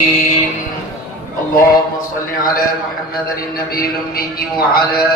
اللهم صل على محمد النبي الأمي وعلى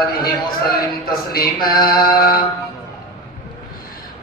آله وسلم تسليما.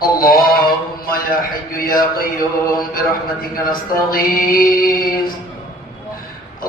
اللهم يا حي يا قيوم برحمتك نستغيث.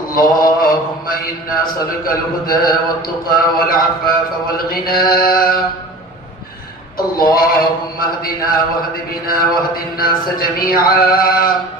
اللهم إنا نسألك الهدى والتقى والعفاف والغنى. اللهم اهدنا واهد بنا واهد الناس جميعا.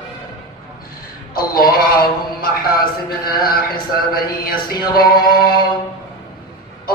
اللهم حاسبنا حسابا يسيرا.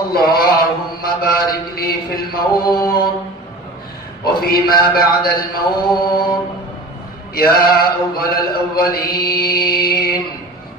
اللهم بارك لي في الموت وفيما بعد الموت يا أول الأولين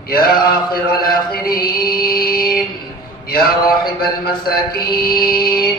يا آخر الآخرين يا راحب المساكين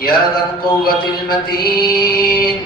يا ذا القوة المتين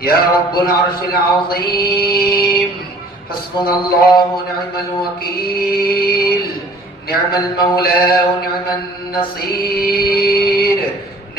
يا رب العرش العظيم. حسبنا الله ونعم الوكيل، نعم المولى ونعم النصير،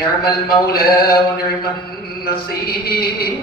نعم المولى ونعم النصير.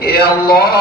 হে আল্লাহ,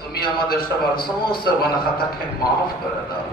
তুমি আমাদের সবার সমস্ত গুনাহ খাতাকে মাফ করে দাও।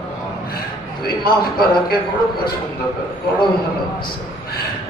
তুমি মাফ করাকে বড় পছন্দ করো, বড় ভালোবাসো।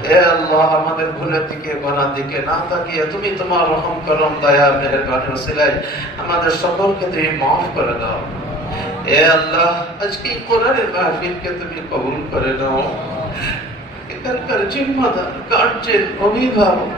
হে আল্লাহ, আমাদের ভুলের দিকে গুনাহ দিকে না তাকিয়ে তুমি তোমার রহম করম দয়া মেহেরবানির উসিলায় আমাদের সকলকে তুমি মাফ করে দাও। হে আল্লাহ, আজকে কোরআনের মাহফিলকে তুমি কবুল করে নাও। এখানকার জিম্মাদার, গার্জিয়ান, অভিভাবক,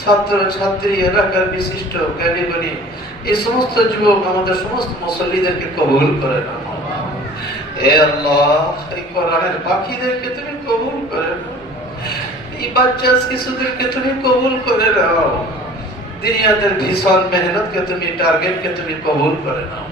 ছাত্র ছাত্রী, এলাকার বিশিষ্ট জ্ঞানীগুণী, এই সমস্ত যুবক, আমাদের সমস্ত মুসল্লিদেরকে কবুল করে নাও। হে আল্লাহ, এই কোরআনের পাখিদেরকে তুমি কবুল করে নাও। এই বাচ্চা শিশুদেরকে তুমি কবুল করে নাও। দুনিয়াদের ভীষণ মেহনতকে তুমি, টার্গেটকে তুমি কবুল করে নাও।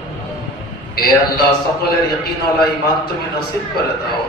হে আল্লাহ, সকলের ইয়াকিনওয়ালা ঈমান তুমি নসিব করে দাও।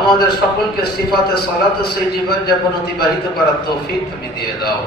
আমাদের সকলকে সিফাতে সালাতে সেই জীবন যাপন অতিবাহিত করার তৌফিক তুমি দিয়ে দাও।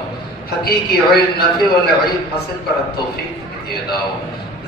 হাকিকি ইলম, নাফি ওয়ালা ইলম হাসিল করার তৌফিক তুমি দিয়ে দাও।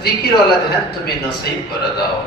জিকির ওয়ালা ধ্যান তুমি নসিব করে দাও।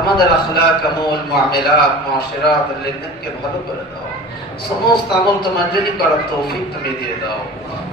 আমাদের আখলাক, আমল, মুআমালাত, মুআশিরাত, লেনদেনকে ভালো করে দাও। সমস্ত আমল তোমার জন্য করার তৌফিক তুমি দিয়ে দাও।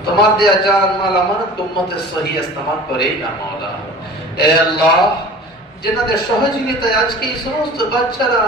তোমার দেয়া জান মাল আমানত উম্মতের সহিহ ইস্তেমাল করেই না মাওলা। হে আল্লাহ, যেনাদের সহযোগিতায় আজকে এই সমস্ত বাচ্চারা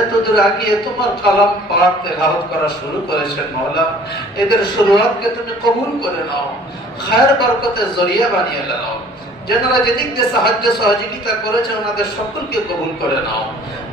এত দূর আগিয়ে তোমার কালাম পাক তেলাওয়াত করা শুরু করেছেন মাওলা, এদের শুরুয়াতকে তুমি কবুল করে নাও। খায়ের বরকতের জরিয়া বানিয়ে নাও। যারা যেদিক দিয়ে সাহায্য সহযোগিতা করেছে ওনাদের সকলকে কবুল করে নাও।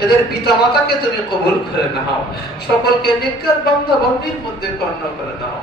এদের পিতামাতাকে তুমি কবুল করে নাও। সকলকে নেককার বান্দা বান্দির মধ্যে গণ্য করে নাও।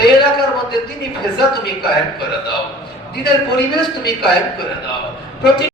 এই এলাকার মধ্যে দিনী ফেজা তুমি কায়েম করে দাও। দিনের পরিবেশ তুমি কায়েম করে দাও। প্রতি